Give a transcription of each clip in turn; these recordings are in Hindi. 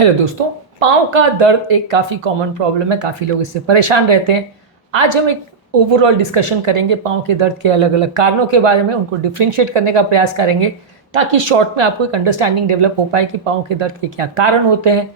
हेलो दोस्तों, पाँव का दर्द एक काफ़ी कॉमन प्रॉब्लम है। काफ़ी लोग इससे परेशान रहते हैं। आज हम एक ओवरऑल डिस्कशन करेंगे पाँव के दर्द के अलग अलग कारणों के बारे में, उनको डिफ्रेंशिएट करने का प्रयास करेंगे ताकि शॉर्ट में आपको एक अंडरस्टैंडिंग डेवलप हो पाए कि पाँव के दर्द के क्या कारण होते हैं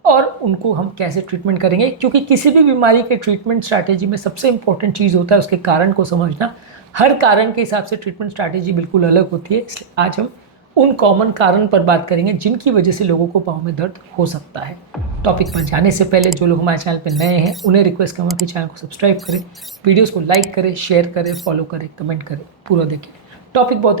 और उनको हम कैसे ट्रीटमेंट करेंगे। क्योंकि किसी भी बीमारी के ट्रीटमेंट स्ट्रैटेजी में सबसे इंपॉर्टेंट चीज़ होता है उसके कारण को समझना। हर कारण के हिसाब से ट्रीटमेंट स्ट्रैटेजी बिल्कुल अलग होती है, इसलिए आज हम उन कॉमन कारण पर बात करेंगे जिनकी वजह से लोगों को पाँव में दर्द हो सकता है। टॉपिक पर जाने से पहले जो लोग हमारे चैनल पर नए हैं उन्हें रिक्वेस्ट करूँगा कि चैनल को सब्सक्राइब करें, वीडियोस को लाइक करें, शेयर करें, फॉलो करें, कमेंट करें, पूरा देखें। टॉपिक बहुत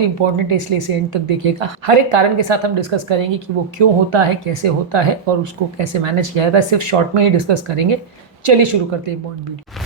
ही इंपॉर्टेंट है, इसलिए इसे एंड तक देखिएगा। हर एक कारण के साथ हम डिस्कस करेंगे कि वो क्यों होता है, कैसे होता है और उसको कैसे मैनेज किया जाता है। सिर्फ शॉर्ट में ही डिस्कस करेंगे। चलिए शुरू करते हैं इंपॉर्टेंट वीडियो।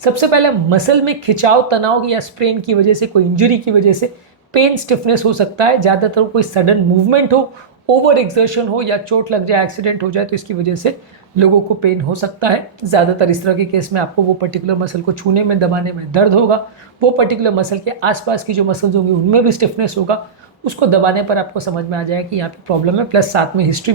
सबसे पहले मसल में खिंचाव, तनाव या स्ट्रेन की वजह से, कोई इंजरी की वजह से पेन, स्टिफनेस हो सकता है। ज़्यादातर कोई सडन मूवमेंट हो, ओवर एक्सर्शन हो या चोट लग जाए, एक्सीडेंट हो जाए तो इसकी वजह से लोगों को पेन हो सकता है। ज़्यादातर इस तरह के केस में आपको वो पर्टिकुलर मसल को छूने में, दबाने में दर्द होगा। वो पर्टिकुलर मसल के आसपास की जो मसल्स होंगी उनमें भी स्टिफनेस होगा। उसको दबाने पर आपको समझ में आ जाएगा कि यहाँ पे प्रॉब्लम है, प्लस साथ में हिस्ट्री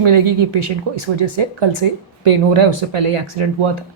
मिलेगी कि पेशेंट को इस वजह से कल से पेन हो रहा है, उससे पहले ही एक्सीडेंट हुआ था।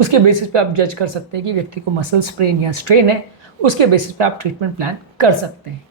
उसके बेसिस पे आप जज कर सकते हैं कि व्यक्ति को मसल स्प्रेन या स्ट्रेन है। उसके बेसिस पे आप ट्रीटमेंट प्लान कर सकते हैं।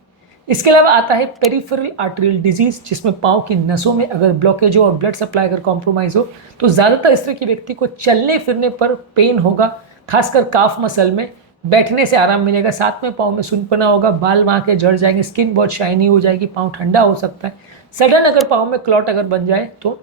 इसके अलावा आता है पेरिफेरल आर्टरियल डिजीज, जिसमें पाँव की नसों में अगर ब्लॉकेज हो और ब्लड सप्लाई अगर कॉम्प्रोमाइज हो तो ज़्यादातर इस तरह के व्यक्ति को चलने फिरने पर पेन होगा, खासकर काफ मसल में। बैठने से आराम मिलेगा, साथ में पाँव में सुनपना होगा, बाल वहाँ के झड़ जाएंगे, स्किन बहुत शाइनी हो जाएगी, पाँव ठंडा हो सकता है। सडन अगर पाँव में क्लॉट अगर बन जाए तो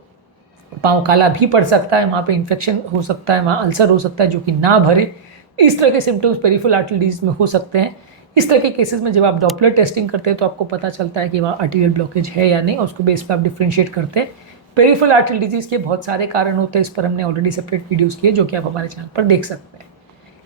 पाँव काला भी पड़ सकता है, वहाँ पे इन्फेक्शन हो सकता है, वहाँ अल्सर हो सकता है जो कि ना भरे। इस तरह के सिम्टम्स पेरिफेरल आर्टरियल डिजीज में हो सकते हैं। इस तरह के केसेस में जब आप डॉपलर टेस्टिंग करते हैं तो आपको पता चलता है कि वहाँ आर्टरियल ब्लॉकेज है या नहीं, और उसको बेस पे आप डिफ्रेंशिएट करते हैं। पेरिफेरल आर्टरियल डिजीज के बहुत सारे कारण होते हैं, इस पर हमने ऑलरेडी सेपरेट वीडियोज़ किए जो कि आप हमारे चैनल पर देख सकते हैं।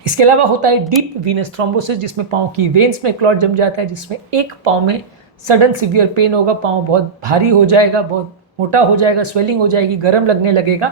इसके अलावा होता है डीप वीनस थ्रोम्बोसिस, जिसमें पाँव की वेन्स में क्लॉट जम जाता है, जिसमें एक पाँव में सडन सीवियर पेन होगा, पाँव बहुत भारी हो जाएगा, बहुत मोटा हो जाएगा, स्वेलिंग हो जाएगी, गर्म लगने लगेगा,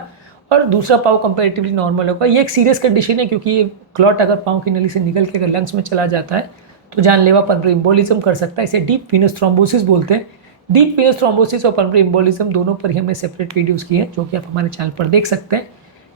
और दूसरा पाँव कंपैरेटिवली नॉर्मल होगा। ये एक सीरियस कंडीशन है क्योंकि ये क्लॉट अगर पाँव की नली से निकल के अगर लंग्स में चला जाता है तो जानलेवा पल्मोनरी एम्बोलिज्म कर सकता है। इसे डीप वीनस थ्रोम्बोसिस बोलते हैं। डीप वीनस थ्रोम्बोसिस और पल्मोनरी एम्बोलिज्म दोनों पर ही हमने सेपरेट वीडियोज़ किए हैं जो कि आप हमारे चैनल पर देख सकते हैं।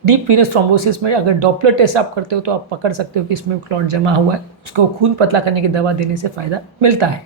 डीप वीनस थ्रोम्बोसिस में अगर डॉपलर टेस्ट आप करते हो तो आप पकड़ सकते हो कि इसमें क्लॉट जमा हुआ है। उसको खून पतला करने की दवा देने से फ़ायदा मिलता है।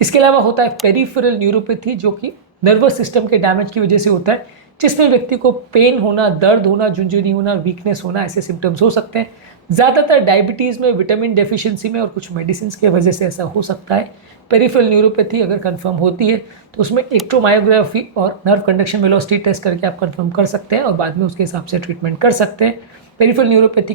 इसके अलावा होता है पेरिफेरल न्यूरोपैथी, जो कि नर्वस सिस्टम के डैमेज की वजह से होता है, जिसमें व्यक्ति को पेन होना, दर्द होना, झुंझुनी होना, वीकनेस होना, ऐसे सिम्टम्स हो सकते हैं। ज़्यादातर डायबिटीज़ में, विटामिन डेफिशिएंसी में और कुछ मेडिसिन की वजह से ऐसा हो सकता है। पेरिफेरल न्यूरोपैथी अगर कंफर्म होती है तो उसमें इलेक्ट्रोमायोग्राफी और नर्व कंडक्शन वेलोसिटी टेस्ट करके आप कंफर्म कर सकते हैं और बाद में उसके हिसाब से ट्रीटमेंट कर सकते हैं। पेरिफेरल न्यूरोपैथी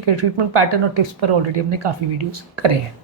के ट्रीटमेंट पैटर्न और टिप्स पर ऑलरेडी हमने काफ़ी वीडियोज़ करे हैं।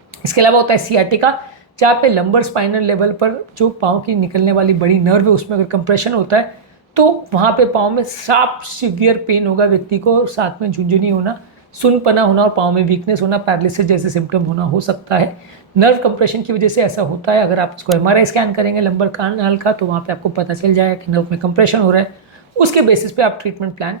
इसके अलावा होता है सियाटिका, जहाँ पे लंबर स्पाइनल लेवल पर जो पाँव की निकलने वाली बड़ी नर्व है उसमें अगर कंप्रेशन होता है तो वहाँ पे पाँव में शार्प सीवियर पेन होगा व्यक्ति को, और साथ में झुंझुनी होना, सुनपना होना और पाँव में वीकनेस होना, पैरालिसिस जैसे सिम्टम होना हो सकता है। नर्व कंप्रेशन की वजह से ऐसा होता है। अगर आप इसको एमआरआई स्कैन करेंगे लंबर कानाल का तो वहाँ पे आपको पता चल जाएगा कि नर्व में कंप्रेशन हो रहा है। उसके बेसिस पे आप ट्रीटमेंट प्लान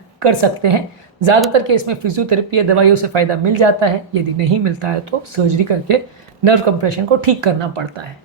कर सकते हैं। ज़्यादातर केस में फिजियोथेरेपी या दवाइयों से फ़ायदा मिल जाता है। यदि नहीं मिलता है तो सर्जरी करके नर्व कंप्रेशन को ठीक करना पड़ता है।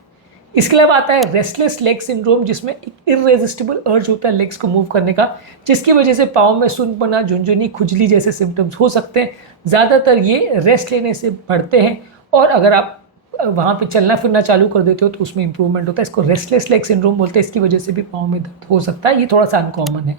इसके अलावा आता है रेस्टलेस लेग सिंड्रोम, जिसमें एक इरेजिस्टिबल अर्ज होता है लेग्स को मूव करने का, जिसकी वजह से पाँव में सुनपना, झुंझुनी, खुजली जैसे सिम्टम्स हो सकते हैं। ज़्यादातर ये रेस्ट लेने से बढ़ते हैं और अगर आप वहाँ पे चलना फिरना चालू कर देते हो तो उसमें इंप्रूवमेंट होता है। इसको रेस्टलेस लेग सिंड्रोम बोलते हैं। इसकी वजह से भी पाँव में दर्द हो सकता है। ये थोड़ा सा अनकॉमन है।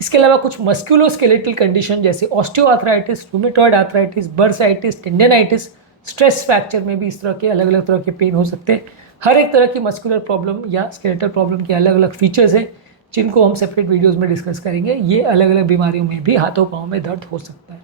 इसके अलावा कुछ मस्कुलोस्केलेटल कंडीशन जैसे osteoarthritis, rheumatoid arthritis, bursitis, tendinitis, stress fracture में भी इस तरह के अलग अलग तरह के पेन हो सकते हैं। हर एक तरह की मस्कुलर प्रॉब्लम या स्केलेटल प्रॉब्लम के अलग अलग फीचर्स हैं जिनको हम सेपरेट वीडियोस में डिस्कस करेंगे। ये अलग अलग बीमारियों में भी हाथों पाँव में दर्द हो सकता है।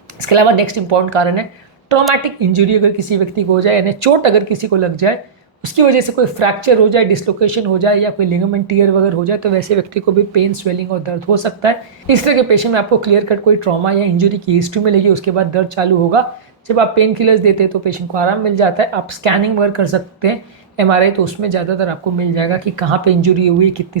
इसके अलावा नेक्स्ट इंपॉर्टेंट कारण है ट्रॉमेटिक इंजरी। अगर किसी व्यक्ति को हो जाए, यानी चोट अगर किसी को लग जाए, उसकी वजह से कोई फ्रैक्चर हो जाए, डिसलोकेशन हो जाए या कोई लिगामेंट टियर वगैरह हो जाए तो वैसे व्यक्ति को भी पेन, स्वेलिंग और दर्द हो सकता है। इस तरह के पेशेंट में आपको क्लियर कट कोई ट्रॉमा या इंजरी की हिस्ट्री मिलेगी, उसके बाद दर्द चालू होगा। जब आप पेन किलर्स देते हैं तो पेशेंट को आराम मिल जाता है। आप स्कैनिंग वगैरह कर सकते हैं, एमआरआई, तो उसमें ज़्यादातर आपको मिल जाएगा कि कहाँ पे इंजरी हुई है, कितनी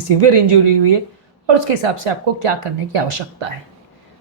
सीवियर इंजरी हुई है और उसके हिसाब से आपको क्या करने की आवश्यकता है।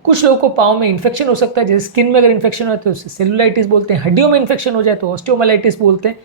कुछ लोगों को पाँव में इन्फेक्शन हो सकता है, जैसे स्किन में अगर इन्फेक्शन हो तो उसे सेलुलाइटिस बोलते हैं, हड्डियों में इन्फेक्शन हो जाए तो ऑस्टियोमाइलाइटिस बोलते हैं।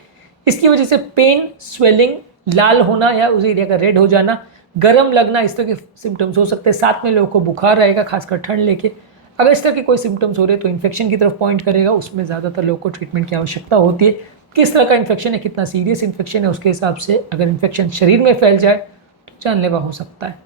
इसकी वजह से पेन, स्वेलिंग, लाल होना या उस एरिया का रेड हो जाना, गर्म लगना, इस तरह के सिम्टम्स हो सकते हैं। साथ में लोगों को बुखार रहेगा, खासकर ठंड लेके। अगर इस तरह के कोई सिम्टम्स हो रहे हैं तो इन्फेक्शन की तरफ पॉइंट करेगा, उसमें ज़्यादातर लोगों को ट्रीटमेंट की आवश्यकता होती है। किस तरह का इन्फेक्शन है, कितना सीरियस इन्फेक्शन है, उसके हिसाब से अगर इन्फेक्शन शरीर में फैल जाए तो जानलेवा हो सकता है।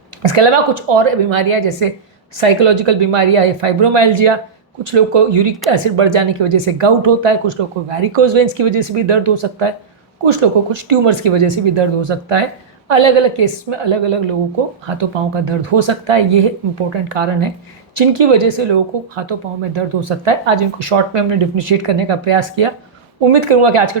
इसके अलावा कुछ और बीमारियां जैसे साइकोलॉजिकल बीमारियां है, फाइब्रोमाइल्जिया, कुछ लोग को यूरिक एसिड बढ़ जाने की वजह से गाउट होता है, कुछ लोग को वैरिकोज वेन्स की वजह से भी दर्द हो सकता है, कुछ लोगों को कुछ ट्यूमर्स की वजह से भी दर्द हो सकता है। अलग अलग केसेस में अलग अलग लोगों को हाथों पाँव का दर्द हो सकता है। ये इंपॉर्टेंट कारण है जिनकी वजह से लोगों को हाथों पाँव में दर्द हो सकता है। आज इनको शॉर्ट में हमने डिफ्रेंशिएट करने का प्रयास किया। उम्मीद करूंगा कि आज के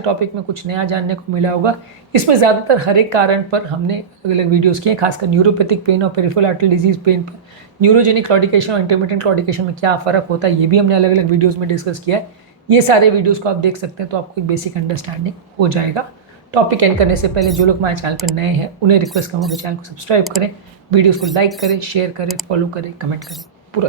टॉपिक में कुछ नया जानने को मिला होगा। इसमें ज़्यादातर हर एक कारण पर हमने अलग अलग वीडियोस किए, खासकर न्यूरोपैथिक पेन और पेरिफेरल आर्टरी डिजीज पेन पर न्यूरोजेनिक क्लॉडिकेशन और इंटरमिटेंट क्लॉडिकेशन में क्या फ़र्क होता है, ये भी हमने अलग अलग वीडियोज़ में डिस्कस किया है। ये सारे वीडियोज़ को आप देख सकते हैं, तो आपको एक बेसिक अंडरस्टैंडिंग हो जाएगा। टॉपिक एंड करने से पहले जो लोग हमारे चैनल पर नए हैं उन्हें रिक्वेस्ट करूँगा कि चैनल को सब्सक्राइब करें, वीडियोज़ को लाइक करें, शेयर करें, फॉलो करें, कमेंट करें, पूरा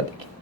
देखें।